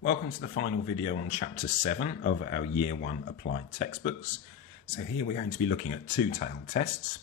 Welcome to the final video on Chapter 7 of our Year 1 Applied textbooks. So here we're going to be looking at two-tailed tests,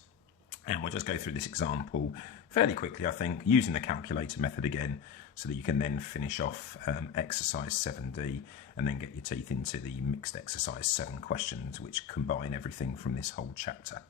and we'll just go through this example fairly quickly, I think, using the calculator method again, so that you can then finish off exercise 7D and then get your teeth into the mixed exercise 7 questions, which combine everything from this whole chapter.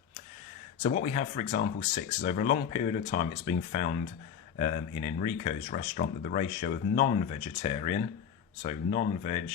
So what we have for example 6 is over a long period of time it's been found in Enrico's restaurant that the ratio of non-vegetarian, so non-veg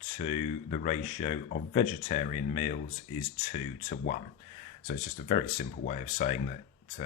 to the ratio of vegetarian meals is 2 to 1. So it's just a very simple way of saying that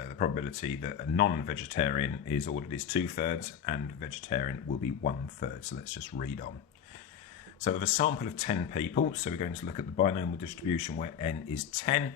the probability that a non-vegetarian is ordered is 2/3 and vegetarian will be 1/3. So let's just read on. So of a sample of 10 people, so we're going to look at the binomial distribution where n is 10,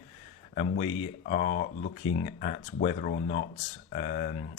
and we are looking at whether or not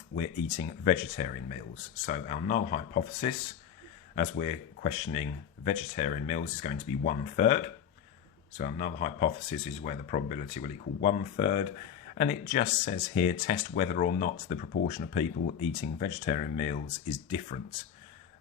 we're eating vegetarian meals. So our null hypothesis, as we're questioning vegetarian meals, is going to be 1/3. So our null hypothesis is where the probability will equal 1/3, and it just says here, test whether or not the proportion of people eating vegetarian meals is different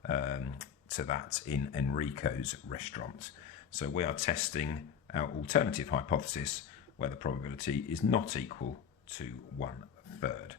to that in Enrico's restaurant. So we are testing our alternative hypothesis where the probability is not equal to 1/3.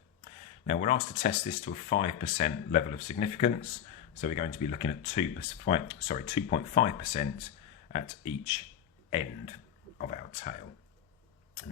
Now we're asked to test this to a 5% level of significance, so we're going to be looking at 2.5% at each end of our tail.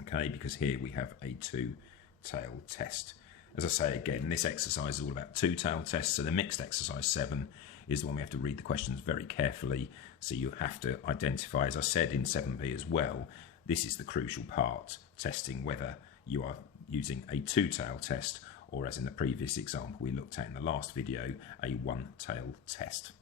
Okay, because here we have a two-tailed test. As I say again, this exercise is all about two-tailed tests, so the mixed exercise 7 is the one we have to read the questions very carefully, so you have to identify, as I said in 7B as well, this is the crucial part, testing whether you are using a two-tailed test or, as in the previous example we looked at in the last video, a one-tailed test.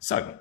So,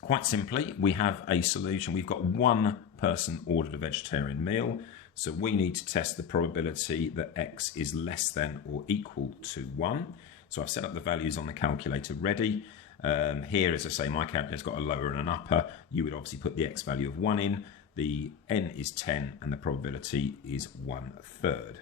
quite simply, we have a solution. We've got one person ordered a vegetarian meal, so we need to test the probability that x is less than or equal to 1. So I've set up the values on the calculator ready. Here, as I say, my calculator's got a lower and an upper. You would obviously put the x value of 1 in. The n is 10 and the probability is 1/3.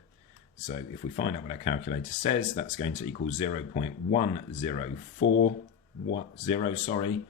So if we find out what our calculator says, that's going to equal 0.1040,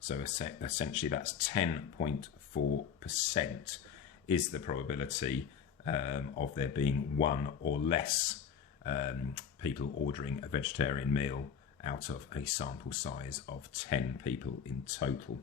so essentially that's 10.4% is the probability of there being one or less people ordering a vegetarian meal out of a sample size of 10 people in total.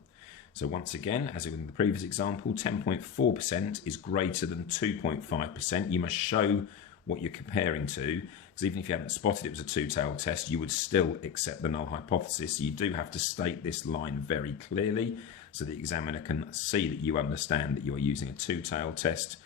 So once again, as in the previous example, 10.4% is greater than 2.5%. You must show what you're comparing to, because even if you haven't spotted it was a two-tailed test, you would still accept the null hypothesis. You do have to state this line very clearly so the examiner can see that you understand that you are using a two-tailed test.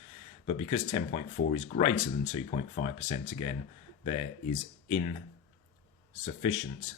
But because 10.4 is greater than 2.5% again, there is insufficient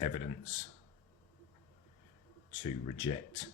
evidence to reject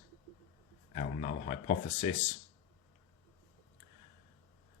our null hypothesis.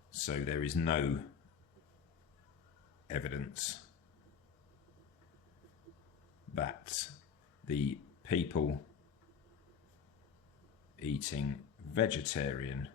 So there is no evidence that the people eating vegetarian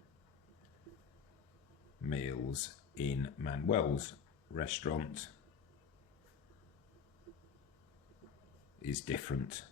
meals in Manuel's restaurant is different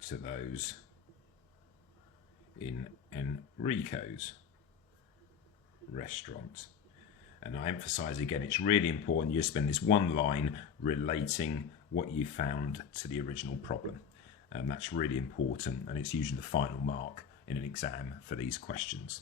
to those in Enrico's restaurant. And I emphasize again, it's really important you spend this one line relating what you found to the original problem. That's really important, and it's usually the final mark in an exam for these questions.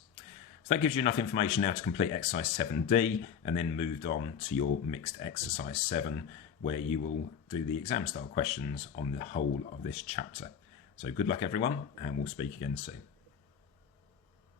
So that gives you enough information now to complete exercise 7D and then moved on to your mixed exercise 7, where you will do the exam style questions on the whole of this chapter. So good luck everyone, and we'll speak again soon.